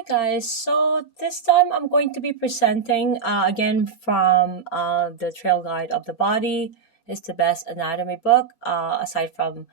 Hi guys, so this time I'm going to be presenting again from the Trail Guide of the Body. It's the best anatomy book aside from,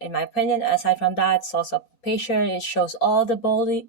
in my opinion, aside from that, it's also Palpation. It shows all the bony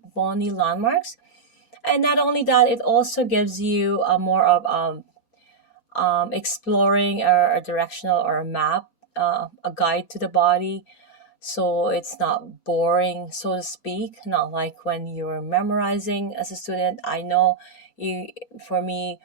landmarks, and not only that, it also gives you more of exploring a directional or a map, a guide to the body, so it's not boring, so to speak, not like when you're memorizing as a student. I know you for me,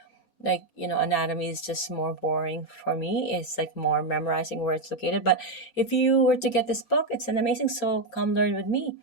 like, anatomy is just more boring. For me, it's like more memorizing where it's located. But if you were to get this book, it's an amazing, so come learn with me.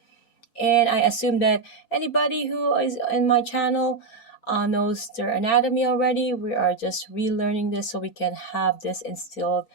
And I assume that anybody who is in my channel knows their anatomy already. We are just relearning this so we can have this instilled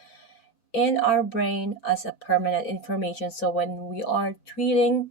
in our brain as a permanent information. So when we are treating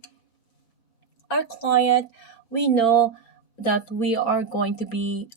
our client, we know that we are going to be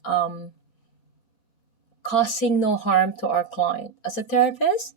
causing no harm to our client. As a therapist,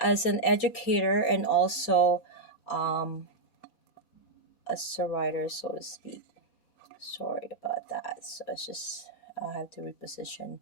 as an educator, and also as a writer, so to speak. Sorry about that. So it's just, I have to reposition.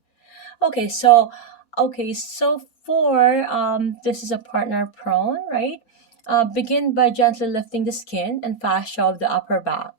Okay, so for this is a partner prone, right? Begin by gently lifting the skin and fascia of the upper back.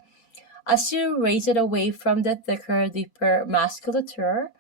As you raise it away from the thicker, deeper musculature,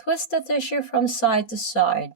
twist the tissue from side to side.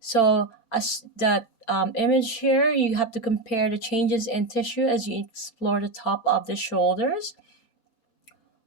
So as that image here, you have to compare the changes in tissue as you explore the top of the shoulders,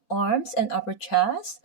arms, and upper chest.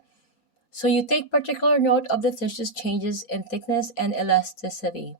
So you take particular note of the tissue's changes in thickness and elasticity.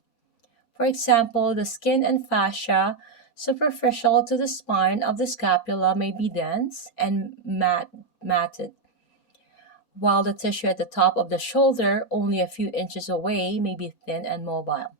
For example, the skin and fascia superficial to the spine of the scapula may be dense and matted, while the tissue at the top of the shoulder, only a few inches away, may be thin and mobile.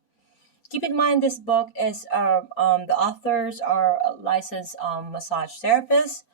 Keep in mind, this book is the authors are licensed massage therapists.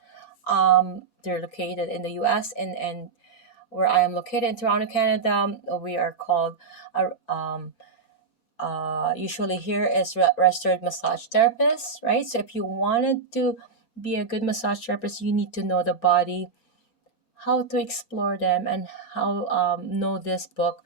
They're located in the U.S. and where I am located in Toronto, Canada. We are called, usually here is registered massage therapist, right? So if you wanted to be a good massage therapist, you need to know the body, how to explore them, and how know this book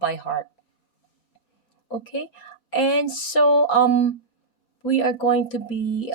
by heart. Okay, and so we are going to be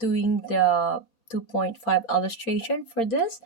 doing the 2.5 illustration for this.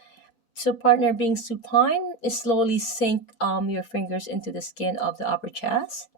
So partner being supine is slowly sink your fingers into the skin of the upper chest.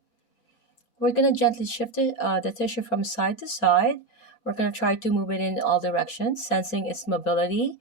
We're going to gently shift the tissue from side to side. We're going to try to move it in all directions, sensing its mobility,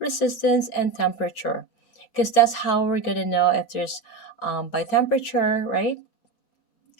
resistance, and temperature. Because that's how we're going to know if there's, by temperature, right?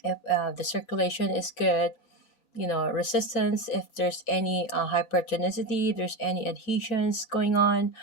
If the circulation is good, resistance, if there's any hypertonicity, if there's any adhesions going on,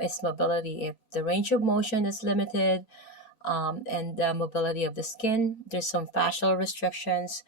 its mobility. If the range of motion is limited, and the mobility of the skin, there's some fascial restrictions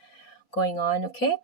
going on. Okay,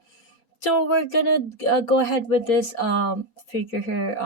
so we're gonna go ahead with this figure here,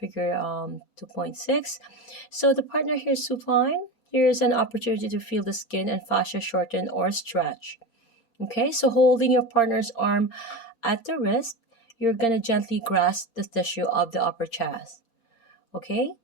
figure 2.6. So the partner here is supine. Here's an opportunity to feel the skin and fascia shorten or stretch. Okay, so holding your partner's arm at the wrist, you're gonna gently grasp the tissue of the upper chest. Okay,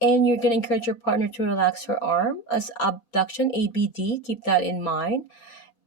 and you're gonna encourage your partner to relax her arm as abduction, ABD, keep that in mind,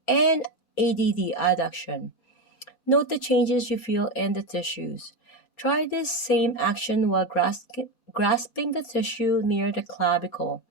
and ADD, adduction. Note the changes you feel in the tissues. Try this same action while grasping the tissue near the clavicle,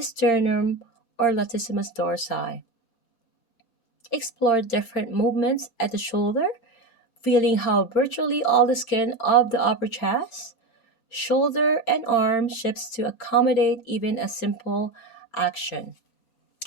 sternum, or latissimus dorsi. Explore different movements at the shoulder, feeling how virtually all the skin of the upper chest, shoulder, and arm shifts to accommodate even a simple action.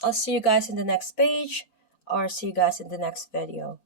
I'll see you guys in the next page, or see you guys in the next video.